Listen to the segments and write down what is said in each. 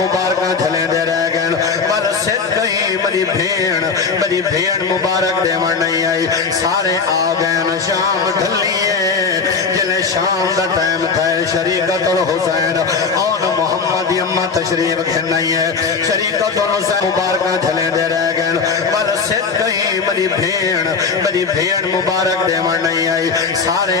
مبارکہ جھلے دے رہ گئے پر سد گئی میری بھیڑ مبارک دیوان نہیں آئی سارے آ گئے شام ڈھلیے جلے شام دا ٹائم تھا شریکت الحسین اور محمد امہ تشریف کھنائی ہے شریکت الحسین مبارکہ جھلے دے رہ گئے پر سد گئی میری بھیڑ مبارک دیوان نہیں آئی سارے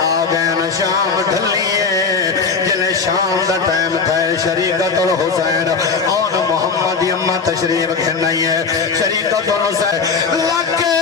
آ گئے شام ڈھلیے جلے شام دا ٹائم تھا شریکت الحسین اور محمد امہ تشریف کھنائی ہے شریکت الحسین لکے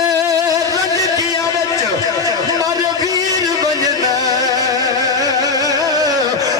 رنج کیا بچ مرغیر بجنا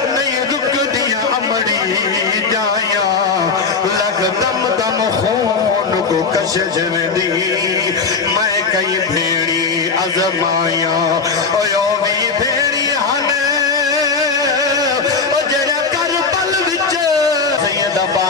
نہیں رک دیا امڑی جایا لگ دم دم خون کو کشش میں دی میں کئی بھیڑی ازمایا اویو بھی بھیڑی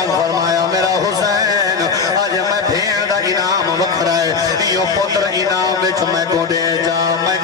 فرمایا میرا حسین آج میں بھیڑ دا انعام وکھرا ہے یہ پتر انعام وچ میں کو دے جا میں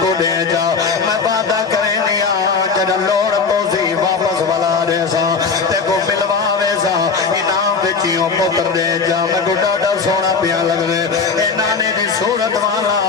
وعدہ کریں دیا جڑا لوڑ پوسی واپس والا دے سا تے کو ملواوے سا انعام وچ یہ پتر دے جا میں کو ڈاڈا سونا پیا لگ دے اے نانے دی صورت والا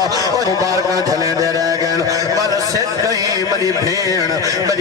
مبارکہ جھلے دے رہ گئے پر سد گئی میری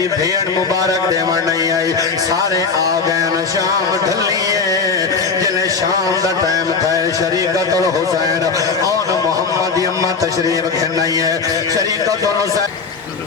بھیڑ مبارک دیوان نہیں آئی سارے آ گئے شام ڈھلیے جلے شام دا ٹائم تھا شریکت الحسین اور محمد امہ تشریف کھنائی ہے شریکت الحسین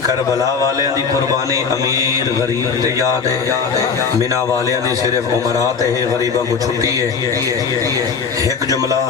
کربلا والے دی قربانی امیر غریب تے یاد ہے منہ والے دی صرف عمرات ہے غریبہ کو چھٹی ہے ایک جملہ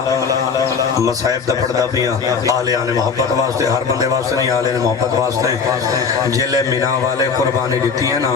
مصائب دا پڑھدا پیا آلیان محبت واسطے ہر بندے واسطے نہیں آلیان محبت واسطے جلے منہ والے قربانی دیتی ہے نا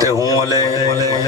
تے ہوں والے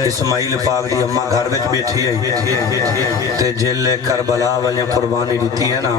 اسماعیل پاک دی اممہ گھر بچ بیٹھی ہے تے جلے کربلا والے قربانی دیتی ہے نا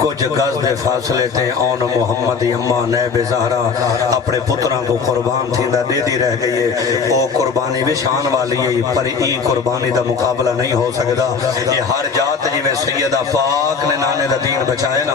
کچھ گز دے فاصلے تے اون محمد اممہ نیب زہرہ اپنے پتران کو قربان تھی دا دے دی رہ گئی ہے وہ قربانی بھی شان والی ہے پر ای قربانی دا مقابلہ نہیں ہو سکتا یہ ہر جات جی میں سیدہ پاک نے نانے دا دین بچائے نا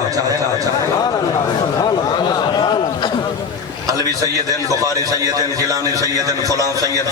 علوی سیدن بخاری سیدن کلانی سیدن فلان سید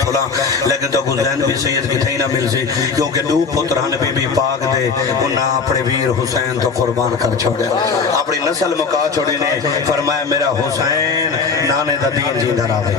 فلان لیکن تو گزین بھی سید کی تھی نہ مل سی کیونکہ دو پتران بی پاک دے انہاں اپنے ویر حسین تو قربان کر چھوڑے اپنی نسل مکا چھوڑی نے فرمایا میرا حسین نانے دا دین جیندہ راوے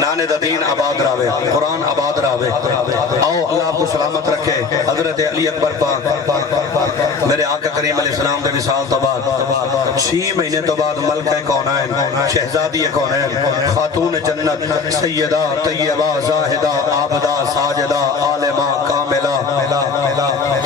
نانے دا دین آباد راوے قرآن آباد راوے آؤ اللہ آپ کو سلامت رکھے حضرت علی اکبر پاک میرے آقا کریم علیہ السلام دے وصال تو بعد 6 مہینے تو بعد ملکہ کونین شہزادی کونین خاتون جنت سیدہ طیبہ زاہدہ عابدہ ساجدہ عالمہ کاملہ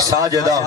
ساجدہ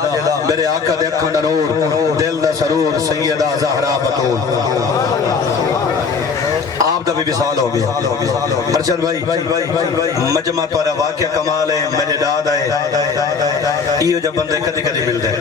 میرے آقا دے اکھن دا نور دل دا سرور سیدہ زہرہ بطول آپ دا بھی وصال ہو گیا ارشد بھائی مجمع توارا واقعہ کمال ہے میرے داد آئے یہ جب بندے کدی مل دے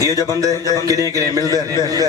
یہ جب بندے کنی مل دے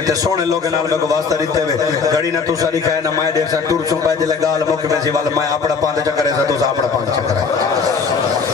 تے سونے لوگ نال میں کو واسطہ دیتے ہوئے گھڑی نہ توسا لکھا ہے نہ میں دیکھ سا ٹور چون پائے جلے گال موقع میں سی والا میں اپنا پاندے چکرے سا توسا اپنا پاندے چکرے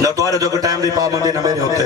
نہ توارے جو کہ ٹائم دی پابندی نہ میرے ہوتے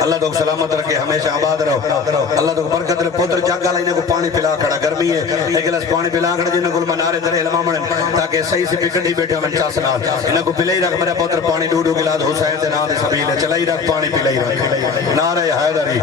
اللہ تو سلامت رکھے ہمیشہ آباد رہو اللہ تو برکت رہے پتر جاگا لائنے کو پانی پلا کھڑا گرمی ہے ایک گلاس پانی پلا کھڑا جنہیں کو منارے درے علماء منن تاکہ صحیح سے پکڑی بیٹھے ہمیں چاس نال انہیں کو پلے ہی رکھ میرے پتر پانی ڈوڈو گلاس حسین دے نام دے سبیل ہے چلائی رکھ پانی پلے ہی رکھ نعرہ حیدری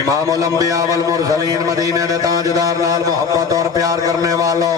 امام الانبیاء والمرسلین مدینہ دے تاجدار نال محبت اور پیار کرنے والوں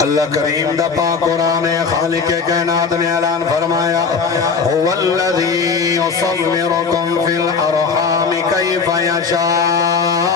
اللہ کریم دا پاک قرآن خالق کائنات نے اعلان فرمایا هو الذی یصورکم فی الارحام کیف یشاء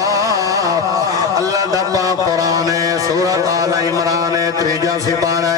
اللہ دا پاک قرآن سورۃ آل عمران 3 سپارہ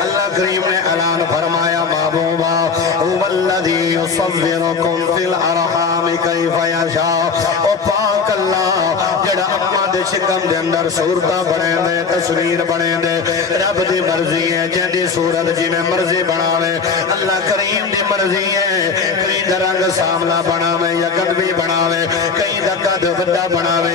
اللہ کریم نے اعلان فرمایا محبوبہ هو الذی یصورکم فی الارحام کیف یشاء او پاک اللہ جڑا اما دے شکم دے اندر صورتہ بڑھیں دے تصویر بڑھیں دے رب دی مرضی ہے جن دی صورت جی میں مرضی بناوے اللہ کریم دی مرضی ہے کئی دا رنگ ساملا بناوے یا قدبی بناوے کئی دا قد بڑا بناوے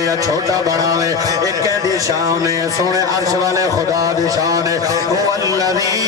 یا چھوٹا بناوے ایک دی شان ہے سونے عرش والے خدا دی شان ہے هو الذی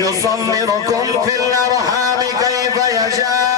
یصورکم فی الارحام کیف یشاء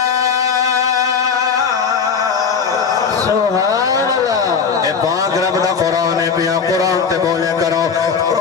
سبحان اللہ اے پاک رب دا قرآن ہے پیا قرآن تے بولے کرو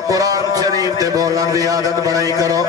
قرآن شریف تے بولن دی عادت بڑھائی کرو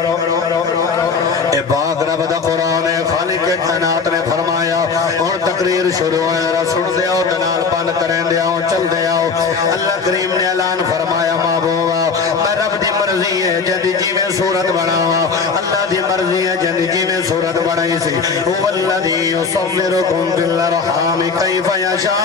اے باغ رب دا قرآن ہے خالق کائنات نے فرمایا اور تقریر شروع ہے رسول دے آؤ دنال پان کریں دے آؤ چل دے آؤ اللہ کریم نے اعلان فرمایا محبوبا میں رب دی مرضی ہے جدی جی میں صورت بناوا اللہ دی مرضی ہے جدی جی میں صورت بنائی سی والذی یصورکم فی الارحام کیف یشاء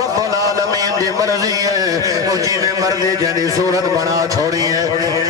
رب العالمین دی مرضی ہے وہ جی میں مرضی جدی صورت بنا چھوڑی ہے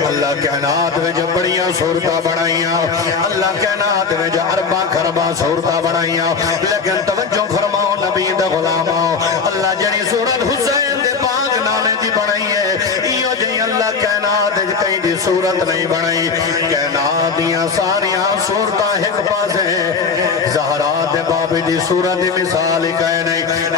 اللہ کائنات میں جب بڑیاں صورتہ بنائیاں اللہ کائنات میں جو اربا خربا صورتہ بنائیاں لیکن توجہ فرماؤ نبی دا غلاماؤ اللہ جنی صورت حسین دے پاک نامے دی بنائی ہے ایو جنی اللہ کائنات کہیں دی صورت نہیں بنائی کائنات دیاں ساریاں صورتہ ایک پاس ہیں زہرا دے بابی دی صورت دی مثال ہی کہے نہیں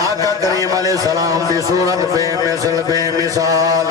آقا کریم علیہ السلام دی صورت بے مثل بے مثال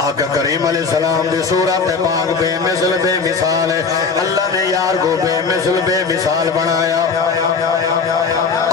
آقا کریم علیہ السلام دی صورت پاک بے مثل بے مثال ہے اللہ نے یار کو بے مثل بے مثال بنایا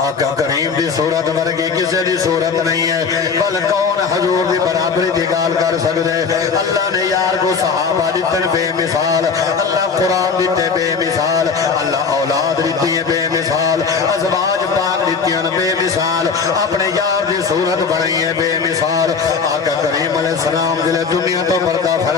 آقا کریم دی صورت ورگی کسی دی صورت نہیں ہے بل کون حضور دی برابری دی گال کر سکتے اللہ نے یار کو صحابہ دیتن بے مثال اللہ قرآن دیتے بے مثال اللہ اولاد دیتی ہے بے مثال ازواج پاک دیتی ہیں بے مثال اپنے یار دی صورت بنائی ہے بے مثال آقا کریم علیہ السلام دل دنیا تو پردہ فرمایا